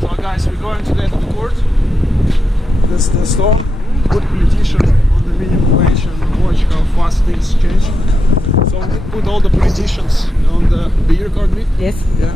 So guys, we're going today to the court. This is the store. Put politician on the minimum wage and watch how fast things change. So we put all the politicians on the you record me? Yes. Yeah.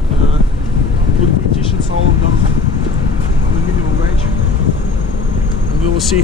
Put politicians all of them on the minimum wage. And we will see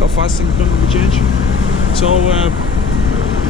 how fast things are going to change. So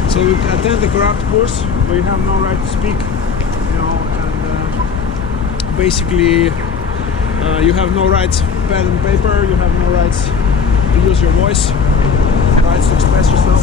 so you attend the corrupt course where you have no right to speak, you know, and basically you have no rights pen and paper, you have no rights to use your voice, rights to express yourself.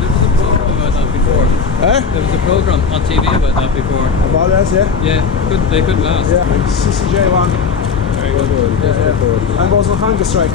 There was a program about that before. There was a program on TV about that before. About that, yeah? Yeah, they couldn't last. Yeah, CCJ one. Very good. Yeah. I was on hunger strike.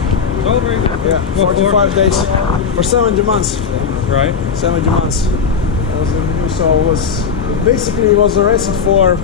Oh, very good. Yeah, 45 days for 70 months. Right. 70 months. That was the news. So it was basically was arrested for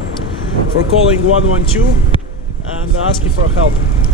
calling 112 and asking for help.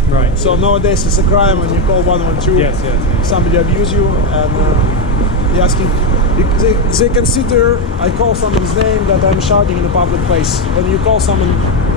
Right. So nowadays it's a crime when you call 112. Yes. Somebody abuse you and they asking. They consider I call someone's name that I'm shouting in a public place. When you call someone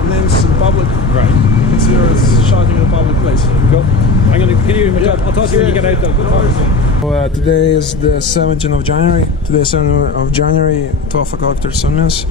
names in public, Right. consider it's shouting in a public place. Go. I'm going to continue. I'll talk to you when you get out though. Today is the 17th of January. Today is 17th of January, 12 o'clock 37 minutes.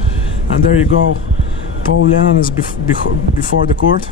And there you go. Paul Lennon is before the court.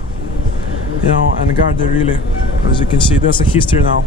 You know, and the guard there really, as you can see, that's the history now.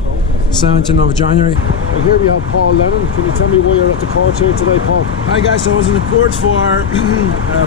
17th of January. Well, here we have Paul Lennon. Can you tell me why you're at the court here today, Paul? Hi guys, I was in the court for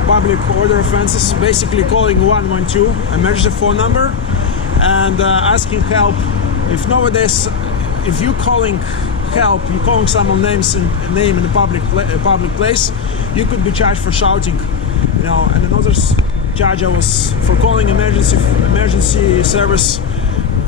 public order offenses, basically calling 112, emergency phone number, and asking help. If nowadays, if you calling help, you calling someone name in a public place, you could be charged for shouting. You know, and another charge I was for calling emergency service,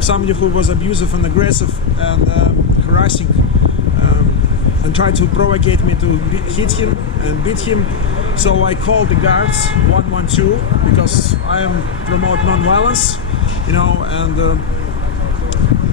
somebody who was abusive and aggressive and harassing and tried to provocate me to hit him and beat him. So I called the guards 112 because I am promote non-violence, you know, and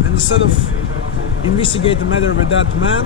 instead of investigate the matter with that man,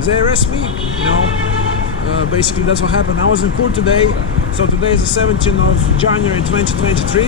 they arrest me, you know. Basically that's what happened. I was in court today, so today is the 17th of January 2023,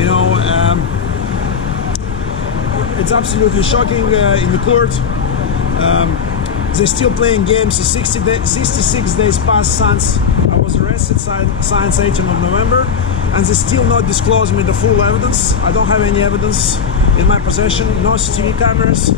you know. It's absolutely shocking in the court. They're still playing games. 66 days passed since I was arrested, since 18th of November, and they still not disclose me the full evidence. I don't have any evidence in my possession. No CCTV cameras,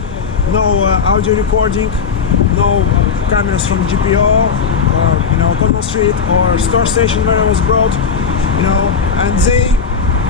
no audio recording, no cameras from GPO or, you know, Cornwall Street or store station where I was brought, you know, and they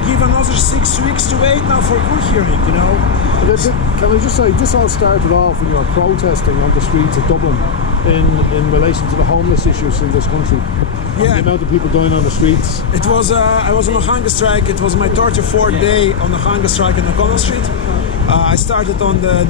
give another 6 weeks to wait now for a court hearing, you know. Can I just say, this all started off when you were protesting on the streets of Dublin in relation to the homeless issues in this country. Yeah. The amount of people dying on the streets. It was, I was on a hunger strike. It was my 34th day on the hunger strike in Cornwall Street. I started on the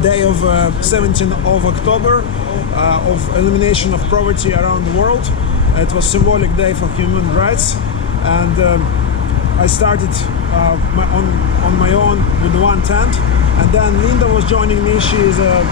day of 17th of October of elimination of poverty around the world. It was a symbolic day for human rights. And I started on my own with one tent, and then Linda was joining me. She's a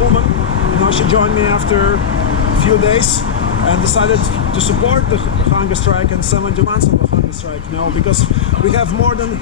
woman, you know. She joined me after a few days and decided to support the hunger strike and 70 months of the hunger strike, you know, because we have more than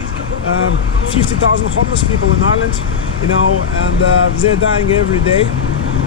50,000 homeless people in Ireland, you know, and they're dying every day.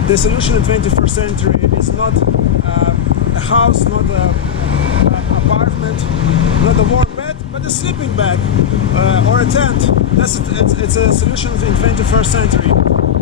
The solution in the 21st century is not a house, not a apartment, not a warm bed, but a sleeping bag or a tent. It's a solution in 21st century.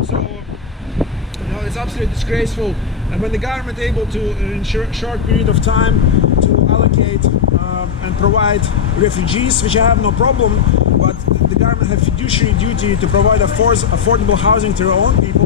So, you know, it's absolutely disgraceful. And when the government able to, in a short period of time, to allocate and provide refugees, which I have no problem, but the government have fiduciary duty to provide affordable housing to their own people,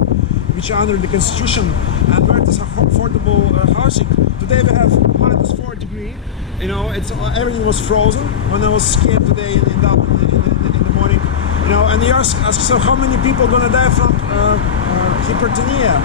which are under the constitution. And where is affordable housing? Today we have -4 degrees. You know, everything was frozen when I was scared today in the morning. You know, and you ask, so how many people are gonna die from hypertonia,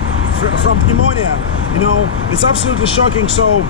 from pneumonia? You know, it's absolutely shocking. So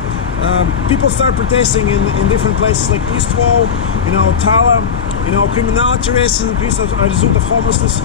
people start protesting in different places like East Wall, you know, Tala. You know, criminality rates increase as a result of homelessness.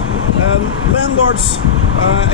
Landlords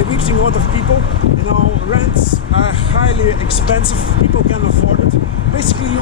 evicting a lot of people. You know, rents are highly expensive. People can't afford it. basically you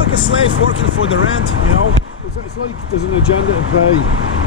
look a slave working for the rent, you know. It's like there's an agenda in play.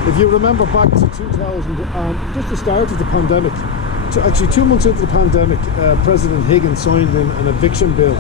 If you remember back to 2000, just the start of the pandemic, actually 2 months into the pandemic, President Higgins signed in an eviction bill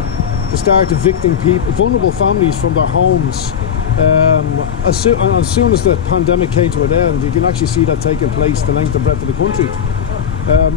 to start evicting people, vulnerable families from their homes. As soon as the pandemic came to an end, you can actually see that taking place the length and breadth of the country.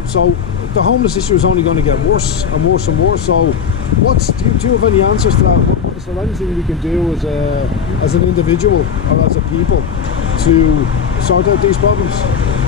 So the homeless issue is only going to get worse and worse and worse. So do you have any answers to that? Is there anything we can do as an individual or as a people to sort out these problems?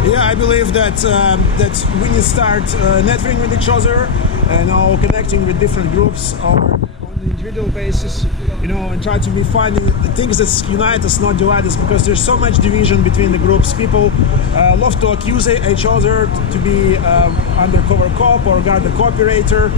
Yeah, I believe that we need to start networking with each other, and connecting with different groups or on an individual basis, and try to be finding the things that unite us, not divide us, because there's so much division between the groups. People love to accuse each other to be undercover cop or guard the cooperator,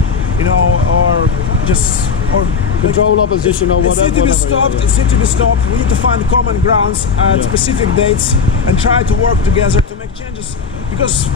or control opposition or whatever. It needs to be stopped. It needs to be stopped. We need to find common grounds at specific dates and try to work together to make changes. Because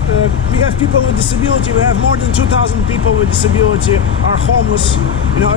we have people with disability. We have more than 2,000 people with disability are homeless.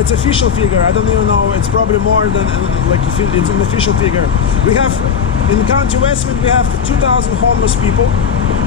It's official figure. I don't even know. It's probably more than it's an official figure. We have in County Westmeath we have 2,000 homeless people.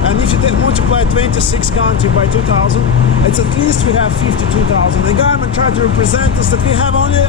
And if you multiply 26 county by 2,000, it's at least we have 52,000. The government tried to represent us that we have only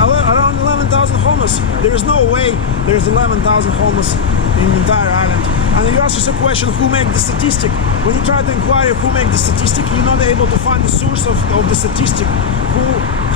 around 11,000 homeless. There is no way there's 11,000 homeless in the entire island. And you ask yourself a question, who make the statistic? When you try to inquire who make the statistic, you're not able to find the source of the statistic.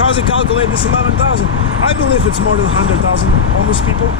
How they calculate this 11,000? I believe it's more than 100,000 homeless people,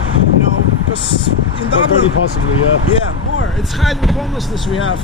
because in Dublin... Very possibly, yeah. Yeah, more. It's hiding homelessness we have.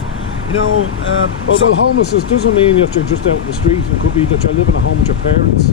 Well, homelessness doesn't mean that you're just out in the street. It could be that you're living at home with your parents,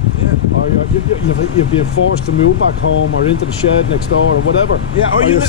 or you're being forced to move back home or into the shed next door or whatever. Yeah, or you're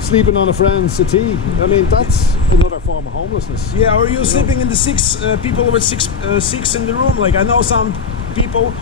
sleeping on a friend's settee. I mean, that's another form of homelessness. Yeah, or you're sleeping in the six people with six in the room. Like I know some people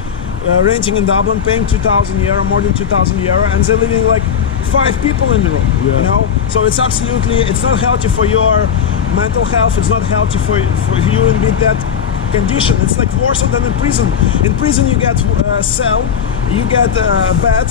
renting in Dublin, paying €2,000, more than €2,000, and they're living like 5 people in the room. So it's not healthy for your mental health. It's not healthy for you in that condition. It's like worse than in prison. In prison you get a cell, you get a bed.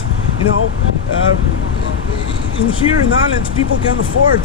In here in Ireland, people can afford,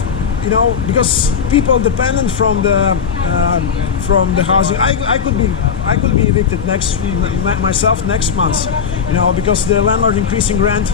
because people dependent from the housing. I could be evicted myself next month, because the landlord increasing rent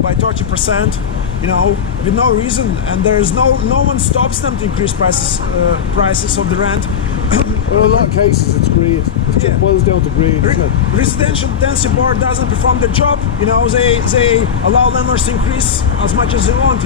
by 30%, with no reason, and there is no one stops them to increase prices of the rent. Well, in a lot of cases, it's greed. It just boils down to greed, isn't it? Residential tenancy board doesn't perform their job. They allow landlords to increase as much as they want.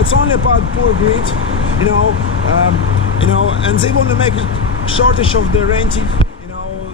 It's only about poor greed. And they want to make a shortage of the renting.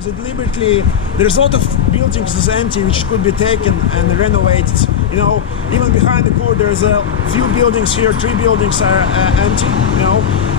They deliberately. There's a lot of buildings that's empty which could be taken and renovated. Even behind the court, there's a few buildings here. 3 buildings are empty.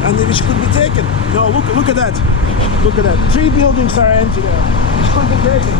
And which could be taken. Look at that. Look at that. 3 buildings are empty there. Which could be taken.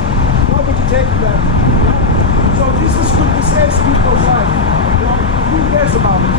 Nobody taking that. So this could be saves people's life. Who cares about it?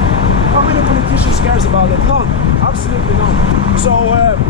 How many politicians cares about it? None. Absolutely none. So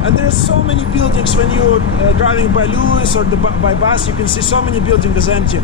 and there's so many buildings when you're driving by Lewis or by bus, you can see so many buildings empty.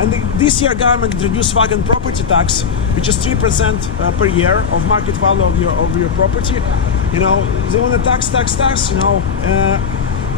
And this year government introduced fucking property tax, which is 3% per year of market value of your property. They want to tax.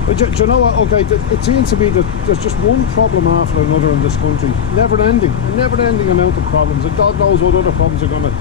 But do you know what? Okay, it seems to be that there's just one problem after another in this country, a never-ending amount of problems, and God knows what other problems are going to,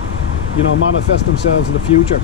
manifest themselves in the future.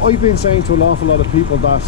I've been saying to an awful lot of people that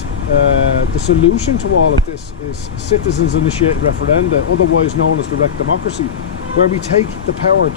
the solution to all of this is citizens-initiated referenda, otherwise known as direct democracy, where we take the power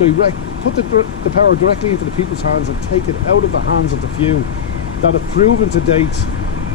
put the power directly into the people's hands and take it out of the hands of the few that have proven to date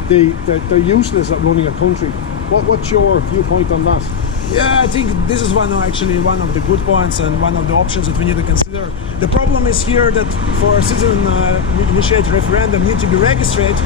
they're useless at running a country. What's your viewpoint on that? Yeah, I think this is one of the good points and one of the options that we need to consider. The problem is here that for a citizen-initiated referendum need to be registered.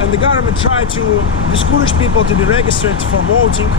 And the government tried to discourage people to be registered for voting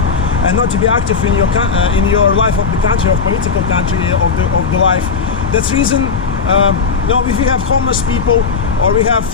and not to be active in your life of the country, of political country, of the life. That's reason if we have homeless people or we have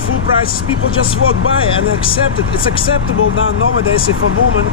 full prices, people just walk by and accept it. It's acceptable now nowadays if a woman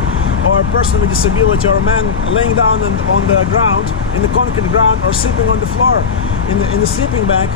or a person with disability or a man laying down on the ground, in the concrete ground, or sleeping on the floor in the sleeping bag,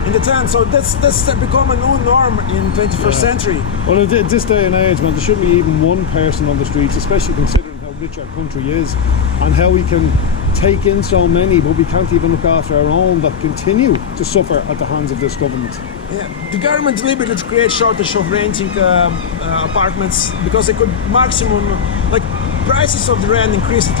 in the tent. So that's become a new norm in 21st century. Well, at this day and age, man, there shouldn't be even one person on the streets, especially considering how rich our country is and how we can take in so many, but we can't even look after our own that continue to suffer at the hands of this government. Yeah, the government deliberately creates shortage of renting apartments because they could maximum, like, prices of the rent increased at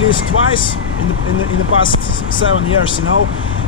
least twice in the past 7 years.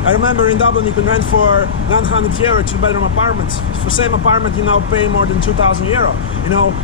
I remember in Dublin you can rent for 900 euro 2-bedroom apartments. For same apartment you now pay more than 2,000 euro.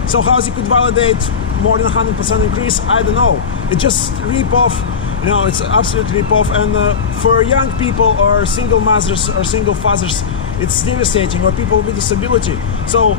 So how they could validate more than 100% increase? I don't know. It just rip off. It's absolutely rip off. And for young people or single mothers or single fathers, it's devastating. Or people with disability. So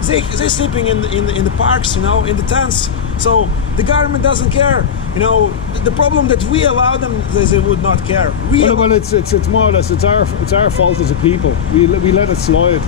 they're sleeping in the parks, in the tents. So the government doesn't care. The problem that we allow them, they would not care. Well, it's more or less it's our fault as a people. We let it slide.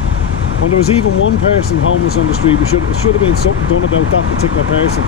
When there was even one person homeless on the street, it should have been something done about that particular person.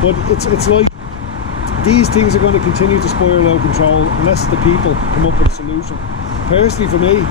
But it's like these things are going to continue to spiral out of control unless the people come up with a solution. Personally, for me,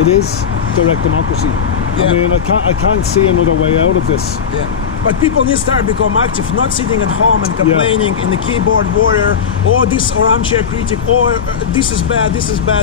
it is direct democracy. Yeah. I mean, I can't see another way out of this. Yeah. But people need to start become active, not sitting at home and complaining in the keyboard warrior, or this, or armchair critic, or this is bad,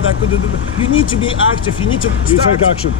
I couldn't do it. You need to be active. You need to start. Take action.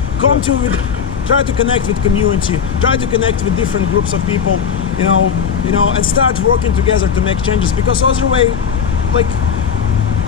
Try to connect with community. Try to connect with different groups of people. And start working together to make changes. Because other way,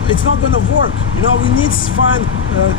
it's not going to work. We need to find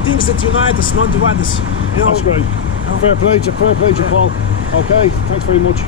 things that unite us, not divide us. That's great. Fair play to Paul. Okay, thanks very much.